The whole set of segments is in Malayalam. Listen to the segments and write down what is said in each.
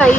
കൈ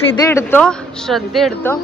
ഫിദ എടുത്തോ, ശ്രദ്ധ എടുത്തോ.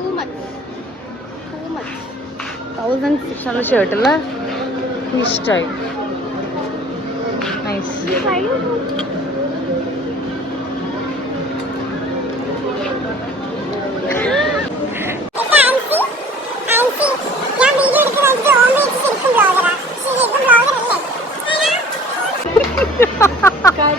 ഷർട്ട് അല്ലേ, ഇഷ്ടായി. നൈസ്.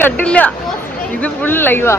കട്ടില്ല, ഇത് ഫുൾ ലൈവാ.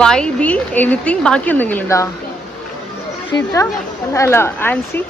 വൈ ബി എനിത്തിങ്, ബാക്കി എന്തെങ്കിലും ഉണ്ടോ ഫിദ? അല്ല ആൻസി,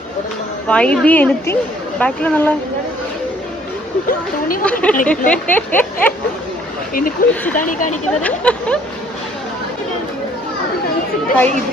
വൈ ബി എനിത്തിങ് ബാക്കിൽ നല്ല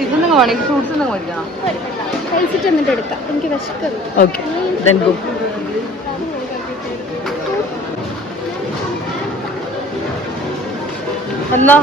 ഇതൊന്നും വേണമെങ്കിൽ ഫ്രൂട്ട്സ് ഒന്നും മേടിക്കണം. കഴിച്ചിട്ട് എന്നിട്ട് എടുക്കാം, എനിക്ക് വിശക്കുന്നു. Okay, then go. എന്നാ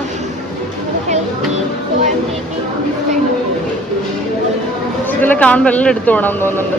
ഇതിലെ കാണുമ്പോൾ എല്ലാം എടുത്തു പോകണം തോന്നുന്നുണ്ട്.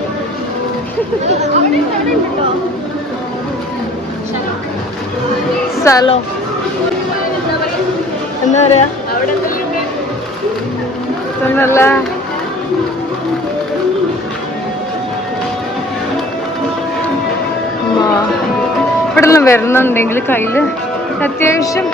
സ്ഥലോ എന്താ പറയാ, നല്ല ഇവിടെല്ലാം വരുന്നുണ്ടെങ്കിൽ കയ്യിൽ അത്യാവശ്യം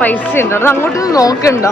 പൈസ ഉണ്ട്, അത് അങ്ങോട്ടൊന്നും നോക്കണ്ട.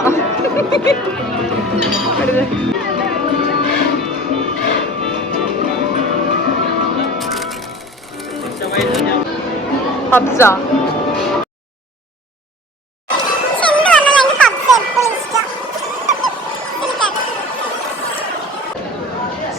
ഹബ്സ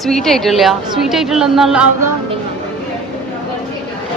സ്വീറ്റ് ആയിട്ടുള്ള എന്നുള്ള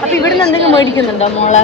അപ്പൊ ഇവിടുന്ന് എന്തെങ്കിലും മേടിക്കുന്നുണ്ടോ മോളെ?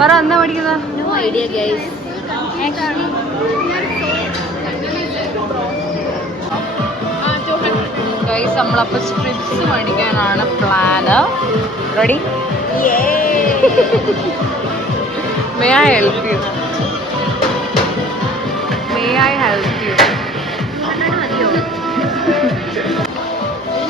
പറ, എന്താ മേടിക്കുന്നത്? നമ്മളപ്പോ സ്ട്രിപ്സ് മേടിക്കാനാണ് plan. Ready? May I help you?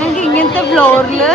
എനിക്ക് ഇങ്ങനത്തെ ഫ്ലോറില്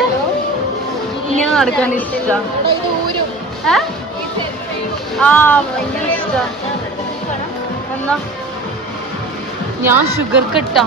ഇങ്ങനെ നടക്കാൻ ഇഷ്ടം. ഭയങ്കര ഇഷ്ടം. എന്നാ ഞാൻ ഷുഗർ കട്ടാ.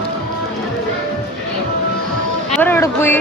അവരെവിടെ പോയി?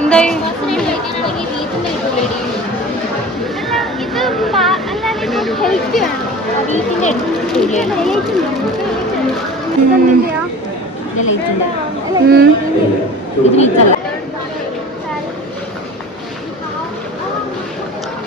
എന്തായി?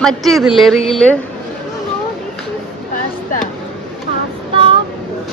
മറ്റേതില്ലേ റീല്,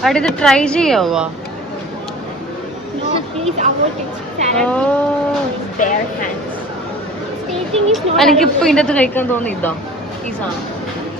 അവിടെ ഇത് ട്രൈ ചെയ്യാവോ? എനിക്കിപ്പോ ഇതിൻ്റെ അകത്ത് കഴിക്കാൻ തോന്നി ഇതാ ഈ സാധനം,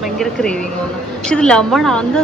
ഭയങ്കര ക്രേവിങ് തോന്നുന്നു. പക്ഷെ ഇത് ലവണാ, എന്താ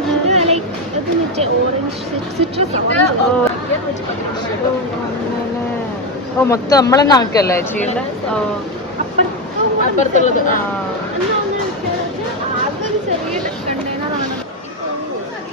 ഓ മൊത്തം നമ്മളെന്നെ ആക്കല്ലേ ചെയ്യണ്ട.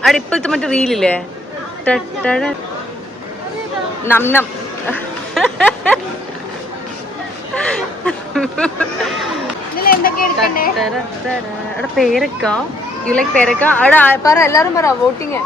അവിടെ ഇപ്പോഴത്തെ മറ്റേ റീലില്ലേ, നന്നം അവിടെ പേരക്ക, യു ലൈക്ക് പേരക്ക? അവിടെ പറ, എല്ലാരും പറ, വോട്ടിങ്.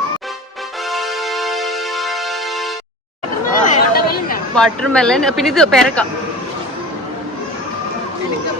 വാട്ടർമെലൻ, പിന്നെ ഇത് പേരക്ക.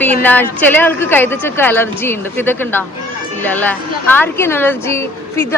പിന്നെ ചില ആൾക്ക് കൈതച്ചക്ക അലർജി ഉണ്ട്. ഫിദക്ക് ഉണ്ടോ? ഇല്ല അല്ലേ? ആർക്കും അലർജി? ഫിദ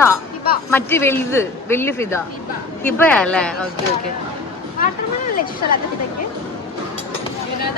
മറ്റേ വലിയ ഫിദ ഹിബയല്ലേ? Okay okay.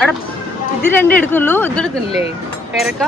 അവിടെ ഇത് രണ്ടും എടുക്കുള്ളൂ, ഇത് എടുക്കുന്നില്ലേ പേരക്ക?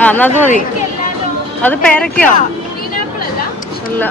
ആ എന്നാ അത് മതി. അത് പേരക്കയോ? അല്ല,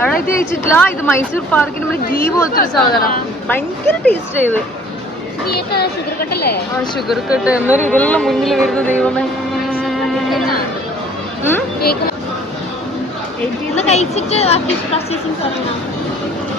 അവിടെ ഇത് കഴിച്ചിട്ടില്ല. ഇത് മൈസൂർ പാർക്കിന് നമ്മുടെ ഗീ പോലത്തെ ഒരു സാധനം. ഭയങ്കര ടേസ്റ്റ് ചെയ്ത്. ആ ഷുഗർ കട്ട് എന്നൊരു ഇതെല്ലാം മുന്നിൽ വരുന്ന ദൈവമേ.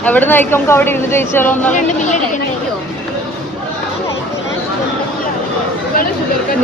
എവിടെ നിന്ന് കഴിക്കും? നമുക്ക് അവിടെ ഇരുന്ന് കഴിച്ചാലോ?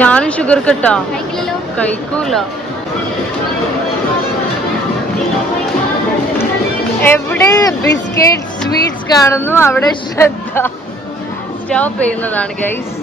ഞാനും ഷുഗർ കട്ടാ കഴിക്കൂല. എവിടെ ബിസ്ക്കറ്റ് സ്വീറ്റ്സ് കാണുന്നു അവിടെ ശ്രദ്ധ. സ്റ്റോപ്പ് ചെയ്യുന്നതാണ് ഗൈസ്.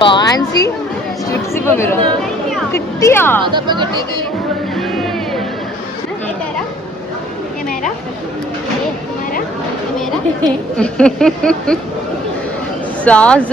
ഫാൻസി സ്ട്രിപ്സ് ഇപ്പൊ വരും. കിട്ടിയാ സാസ.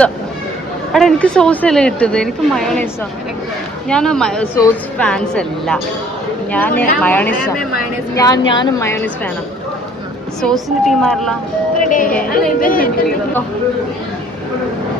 അവിടെ എനിക്ക് സോസ് അല്ല കിട്ടത്, എനിക്ക് മയോണൈസാ. ഞാൻ സോസ് ഫാൻസ് അല്ല, ഞാൻ മയോണൈസാ. ഞാനും മയോണൈസ് ഫാനാ. സോസിന്റെ ടീമാരല്ല.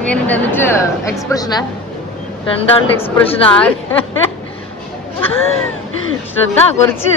എങ്ങനെയുണ്ട് എന്നിട്ട് എക്സ്പ്രഷന്? രണ്ടാളുടെ എക്സ്പ്രഷൻ ശ്രദ്ധ കുറച്ച്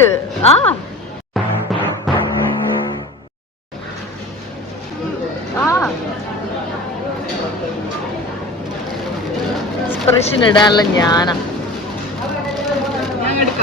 എക്സ്പ്രഷൻ ഇടാനുള്ള ഞാനാ.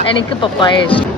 എനിക്ക് പപ്പായ ഇഷ്ടം.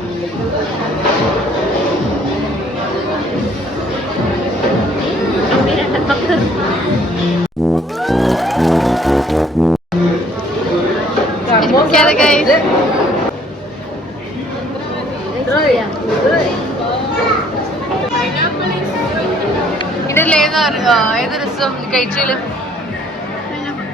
ഇതിൽ ഏത് രസം കഴിച്ചാല്?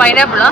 പൈനാപ്പിളാ?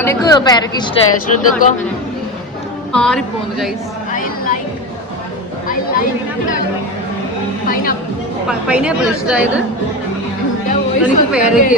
എനിക്ക് പേരക്ക് ഇഷ്ടമായ. ശ്രദ്ധക്കോ മാറിപ്പോന്നു ഗൈസ്. പൈനാപ്പിൾ ഇഷ്ടമായത് എനിക്ക് പേരക്ക്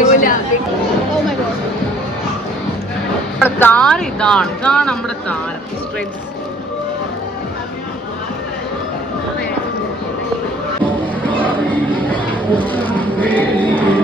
താരം. ഇതാണ് നമ്മുടെ താരം.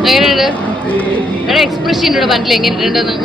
എങ്ങനെയുണ്ട് എടാ എക്സ്പ്രഷൻ ഇവിടെ പറഞ്ഞില്ല എങ്ങനെയുണ്ടെന്ന്?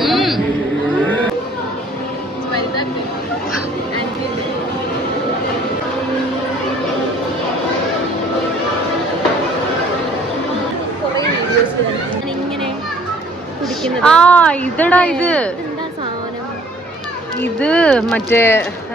ഇതടാ ഇത് മറ്റേ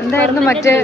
എന്തായിരുന്നു മറ്റേ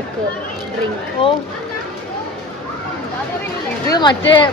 ഇത്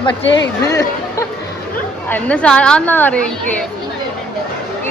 മറ്റേ ഇത് എന്നെ സാധനം അറിയാം എനിക്ക്.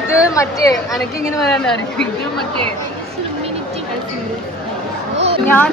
ഇത് മറ്റേ എനക്കിങ്ങനെ പറയാൻ അറിയാം. ഇത് മറ്റേ ഞാൻ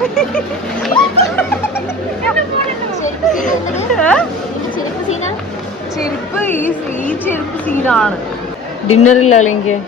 ചെരുപ്പ് ഈ ചെരുപ്പ് സീനാണ്. ഡിന്നറില്ല അല്ലെങ്കിൽ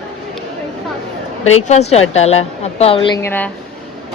ബ്രേക്ക്ഫാസ്റ്റ് ആയിട്ടല്ലേ. അപ്പൊ അവളിങ്ങനെ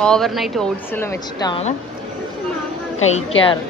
ഓവർനൈറ്റ് ഓട്സ് എല്ലാം വെച്ചിട്ടാണ് കഴിക്കാറ്.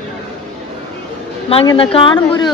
മാങ്ങ എന്നാ കാണുമ്പോ ഒരു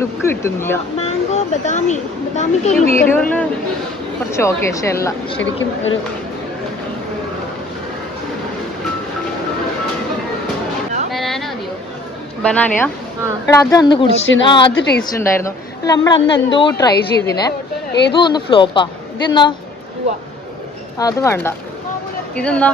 ലുക്ക് കിട്ടുന്നില്ല. വീഡിയോയില് കുറച്ച് ഓക്കെ, പക്ഷെ അല്ല ശരിക്കും ഒരു ബനാനയാ. എടാ അത് അന്ന് കുടിച്ചിട്ട് അത് ടേസ്റ്റ് ഉണ്ടായിരുന്നു. അല്ല നമ്മൾ അന്ന് എന്തോ ട്രൈ ചെയ്തിനെ, ഏതോ ഒന്ന് ഫ്ലോപ്പാ. ഇതെന്നാ? അത് വേണ്ട. ഇതെന്നാ?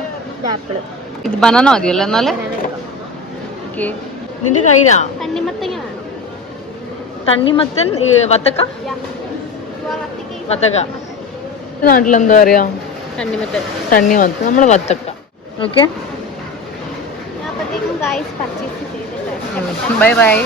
ഇത് ബനാന മതിയല്ലോ എന്നാല്. ഓക്കെ നിന്റെ കയ്യിലാ തണ്ണിമത്തൻ വത്തക്ക. നാട്ടിലെന്താ പറയാ? തണ്ണിമത്തൻ, നമ്മള് വത്തക്ക. Okay bye bye.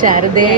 ശാരദേ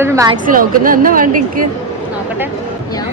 ഒരു മാക്സിൽ നോക്കുന്ന എന്നാ വേണ്ട? എനിക്ക് നോക്കട്ടെ, ഞാൻ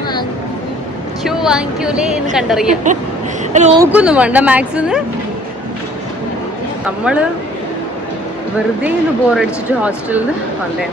വാങ്ങിക്കൂലേ എന്ന് കണ്ടറിയാം. നോക്കൊന്നും വേണ്ട മാക്സിന്ന്. നമ്മള് വെറുതെ ഒന്ന് ബോറടിച്ചിട്ട് ഹോസ്റ്റലിൽ നിന്ന് വന്നേ.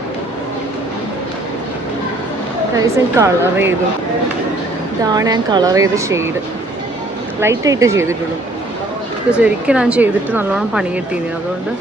കളർ ചെയ്തു. ഇതാണ് ഞാൻ കളർ ചെയ്ത ഷെയ്ഡ്. ലൈറ്റായിട്ട് ചെയ്തിട്ടുള്ളൂ. ബിക്കോസ് ഒരിക്കൽ ഞാൻ ചെയ്തിട്ട് നല്ലോണം പണി കിട്ടിയിരുന്നു, അതുകൊണ്ട്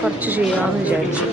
കുറച്ച് ചെയ്യാമെന്ന് വിചാരിച്ചു.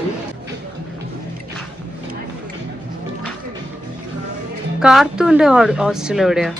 കാർത്തൂൻ്റെ ഹോസ്റ്റൽ എവിടെയാ?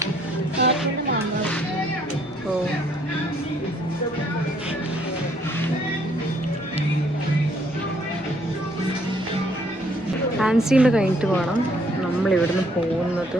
ഓ ഫാൻസീൻ്റെ കഴിഞ്ഞിട്ട് വേണം നമ്മൾ ഇവിടുന്ന് പോകുന്നത്.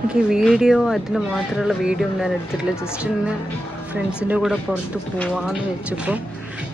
എനിക്ക് വീഡിയോ അതിന് മാത്രമുള്ള വീഡിയോ ഞാൻ എടുത്തിട്ടില്ല. ജസ്റ്റ് ഇന്ന് ഫ്രണ്ട്സിൻ്റെ കൂടെ പുറത്ത് പോവാമെന്ന് വെച്ചപ്പോൾ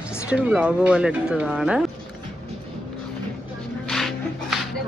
ജസ്റ്റ് ഒരു വ്ളോഗ് പോലെ എടുത്തതാണ്.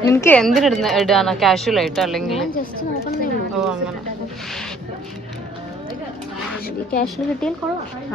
നിനക്ക് എന്തിനിടുന്ന ഇടാനോ? കാഷ്വൽ ആയിട്ടോ അല്ലെങ്കിൽ? ഓ അങ്ങനെ.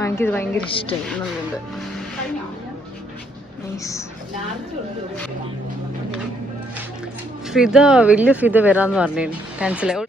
എനിക്കിത് ഭയങ്കര ഇഷ്ടമായി. നല്ലുണ്ട്. ഫിദ വലിയ ഫിദ വരാന്ന് പറഞ്ഞു. ക്യാൻസൽ ആയി.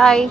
Hi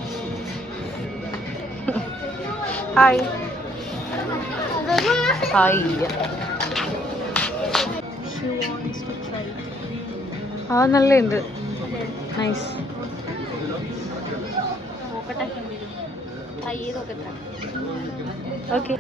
hi hi. ആ നല്ലുണ്ട്. നൈസ്. ഓക്കെ.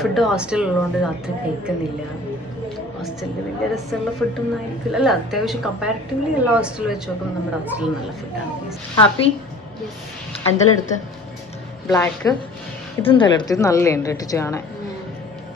ഫുഡ് ഹോസ്റ്റലിലുള്ളതുകൊണ്ട് രാത്രി കഴിക്കുന്നില്ല. ഹോസ്റ്റലിൽ വലിയ രസമുള്ള ഫുഡൊന്നും ആയിരിക്കില്ല. അല്ല, അത്യാവശ്യം കമ്പാരിറ്റീവ്ലി എല്ലാ ഹോസ്റ്റലിൽ വെച്ച് നോക്കുമ്പോൾ നമ്മുടെ ഹോസ്റ്റലിൽ നല്ല ഫുഡാണ്. ഹാപ്പി? എന്തെല്ലാം എടുത്ത്? ബ്ലാക്ക്. ഇതെന്തായാലും എടുത്ത്. ഇത് നല്ലുണ്ട് ഇട്ടിട്ട് കാണാൻ.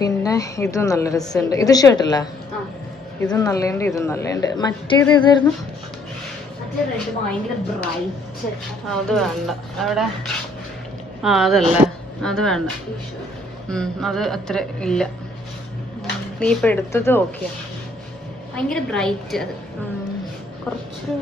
പിന്നെ ഇതും നല്ല രസമുണ്ട്. ഇത് ഷർട്ടല്ലേ? ഇതും നല്ലുണ്ട്, ഇതും നല്ലുണ്ട്. മറ്റേത് ഏതായിരുന്നു? അത് വേണ്ട. അവിടെ അതല്ല, അത് വേണ്ട. അത് അത്ര ഇല്ല. നീ ഇപ്പൊ എടുത്തത് ഓക്കെ. ഭയങ്കര ബ്രൈറ്റ്. അത് കുറച്ചൊരു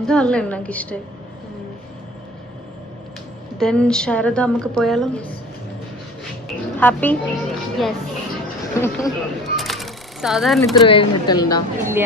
ഇത് നല്ല ഉണ്ട്, എനിക്ക് ഇഷ്ടമായി. ദെൻ ശാരദ നമുക്ക് പോയാലോ? ഹാപ്പി? സാധാരണ ഇത്ര വേഗം കിട്ടലുണ്ടോ? ഇല്ല.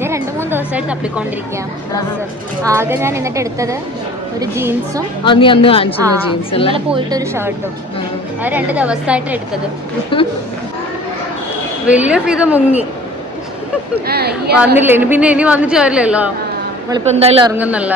ഞാൻ 2-3 ദിവസമായിട്ട് തപ്പിക്കൊണ്ടിരിക്കാം ഡ്രസ്സ്. ആകെ ഞാൻ എന്നിട്ട് എടുത്തത് ഒരു ജീൻസും നീ അന്ന് കാണിച്ചിരുന്ന ജീൻസ് അല്ലേ? ഇന്നലെ പോയിട്ട് ഒരു ഷർട്ടും. അത് 2 ദിവസമായിട്ട് എടുത്തത്. വലിയ ഫിദ മുങ്ങി വന്നില്ല. ഇനി വന്നിട്ട് കാര്യമില്ലല്ലോ. നമ്മളിപ്പോ എന്തായാലും ഇറങ്ങുന്നല്ല.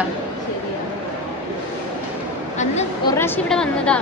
അന്ന് ഒരു പ്രാവശ്യം ഇവിടെ വന്നതാ.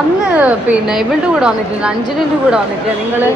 അന്ന് പിന്നെ ഇവളുടെ കൂടെ വന്നിട്ടില്ല, അഞ്ജലിന്റെ കൂടെ വന്നിട്ടില്ല നിങ്ങള്.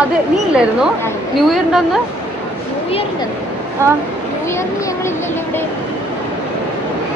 അത് നീ ഇല്ലായിരുന്നു ന്യൂ ഇയറിന്റെ അന്ന്? ന്യൂ ഇയറിന് ഞങ്ങളില്ലല്ലോ ഇവിടെ.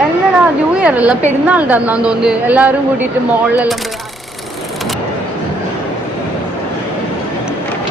എന്നടാ ന്യൂ ഇയർ അല്ല, പെരുന്നാളിന്റെ അന്നാന്ന് തോന്നി. എല്ലാരും കൂടിയിട്ട് മോളിലെല്ലാം പോയി.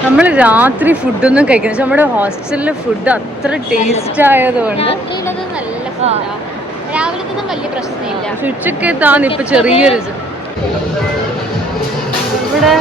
നമ്മള് രാത്രി ഫുഡൊന്നും കഴിക്കുന്നത് നമ്മുടെ ഹോസ്റ്റലിലെ ഫുഡ് അത്ര ടേസ്റ്റ് ആയതുകൊണ്ട് രാവിലത്തെ വലിയ പ്രശ്നമില്ല. ഉച്ചക്കത്താണ് ഇപ്പൊ ചെറിയൊരു ഇവിടെ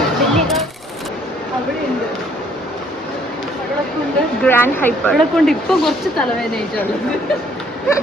ഗ്രാൻഡ് ഹൈപ്പർ ഇവിടെ കൊണ്ട് ഇപ്പൊ കുറച്ച് തലവേദന ആയിട്ടുള്ളത്.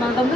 നടന്ന്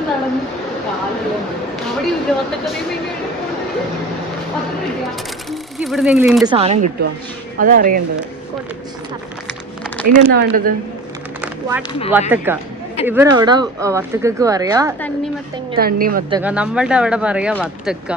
ഇവിടുന്ന് എങ്കിലും ഇതിന്റെ സാധനം കിട്ടുമോ? അതാ അറിയേണ്ടത്. ഇനി എന്താ വേണ്ടത്? വത്തക്ക. ഇവരവിടെ വത്തക്കക്ക് പറയാ തണ്ണിമത്തക്ക. നമ്മളുടെ അവിടെ പറയാ വത്തക്ക.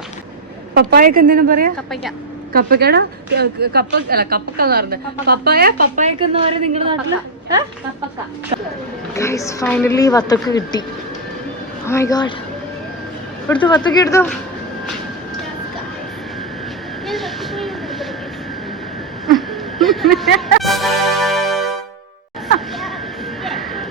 പപ്പായക്ക് എന്തിനാ പറയാ? കപ്പക്കട. കപ്പക്ക എന്ന് പറഞ്ഞത് പപ്പായക്ക് എന്ന് പറയാ നിങ്ങളുടെ നാട്ടില്. ഫൈനലി വത്തക്ക കിട്ടി. Oh my god. എടുത്തു വത്തക്ക എടുത്തു.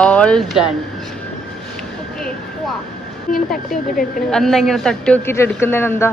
All done. അന്ന് ഇങ്ങനെ തട്ടി നോക്കിട്ട് എടുക്കുന്നതിന് എന്താ?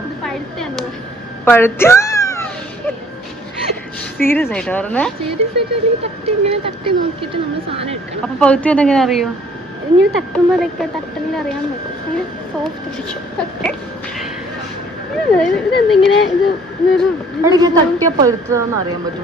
പഴുത്ത. സീരിയസ് ആയിട്ട് പറഞ്ഞേ? അപ്പൊ പഴുത്തി എന്തെങ്ങനെ അറിയോ? ഇങ്ങനെ തട്ടുമ്പോഴൊക്കെ തട്ടലിൽ അറിയാൻ പറ്റും. ഇതെന്തിങ്ങനെ ഇത് തട്ടിയ പഴുത്തതാന്ന് അറിയാൻ പറ്റും.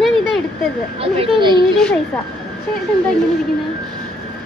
ഞാൻ ഇതാ എടുത്തത്. മീഡിയം സൈസാ. പക്ഷെ ഇതെന്താ ഇങ്ങനെ ഇരിക്കുന്നത്?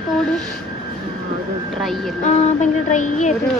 തോട് ഡ്രൈ. ഭയങ്കര ഡ്രൈ ആയിട്ട്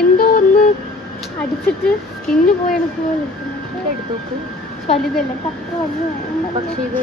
എന്തോ ഒന്ന് അടിച്ചിട്ട് സ്കിന്ന് പോയാണ് എടുത്തോക്ക്. ഫലുതല്ല,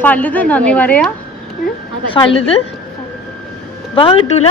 ഫലുത് നീ പറയാ? ഫലുത് വാ കിട്ടൂല.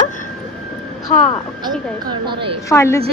ഫലുത്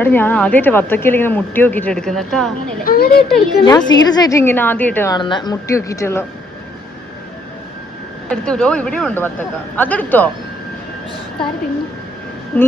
എടാ, ഞാൻ ആദ്യമായിട്ട് വത്തക്കയിൽ ഇങ്ങനെ മുട്ടി നോക്കിട്ട് എടുക്കുന്ന കേട്ടാ. ഞാൻ സീരിയസ് ആയിട്ട് ഇങ്ങനെ ആദ്യമായിട്ട് കാണുന്ന മുട്ടി നോക്കിട്ടുള്ള. എടുത്തോ, ഇവിടെയും ഉണ്ട് വത്തക്ക. അതെടുത്തോ നീ.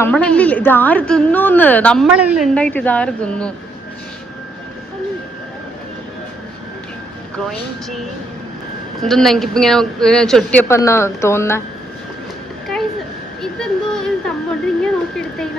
നമ്മളെല്ലാം ഇതാര് തിന്നൂന്ന്? നമ്മളെല്ലാം ഉണ്ടായിട്ട് ഇതാര് തിന്നു? Green tea. എന്തൊന്നും എനിക്കിപ്പോ ഇങ്ങനെ ചൊട്ടിയപ്പെന്നാ തോന്നുന്നേ. ഇതെന്തോ സംഭവം ഇങ്ങനെ നോക്കിയെടുത്തേന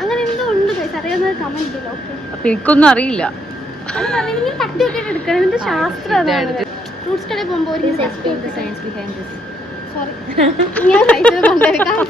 അങ്ങനെ എന്തോ ഉണ്ട് അറിയാവുന്ന കമന്റ്. അപ്പൊ എനിക്കൊന്നും അറിയില്ല. തട്ടിയൊക്കെ എടുക്കണം. ഇതിന്റെ ശാസ്ത്രം ഫ്രൂട്ട്സ് കടയിൽ പോകുമ്പോൾ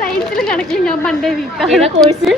സയൻസിലും കണക്കിലും ഞാൻ പണ്ടേ വീക്കാണ് കോഴ്സ്.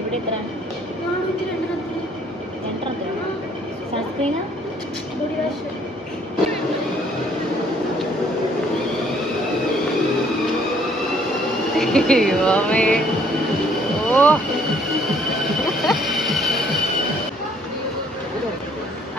ഇവിടെ എത്ര സൺസ്ക്രീനാ ബോഡി വാഷ്.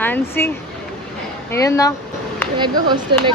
ആൻസി ഇനിയെന്നാ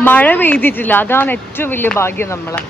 മഴ പെയ്തിട്ടില്ല, അതാണ് ഏറ്റവും വലിയ ഭാഗ്യം നമ്മളെ.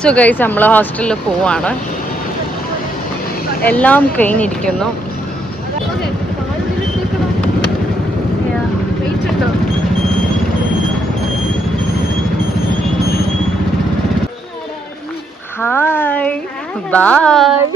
സോ ഗൈസ് നമ്മള് ഹോസ്റ്റലിൽ പോവാണ്. എല്ലാം കഴിഞ്ഞിരിക്കുന്നു. Hi bye.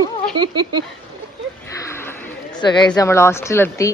സോ ഗൈസ് നമ്മൾ ഹോസ്റ്റലിലെത്തി.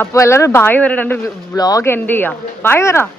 അപ്പോൾ എല്ലാവരും ബായ് വരെ, രണ്ട് വ്ളോഗ് എൻഡ് ചെയ്യാം. ബായ് വരാം.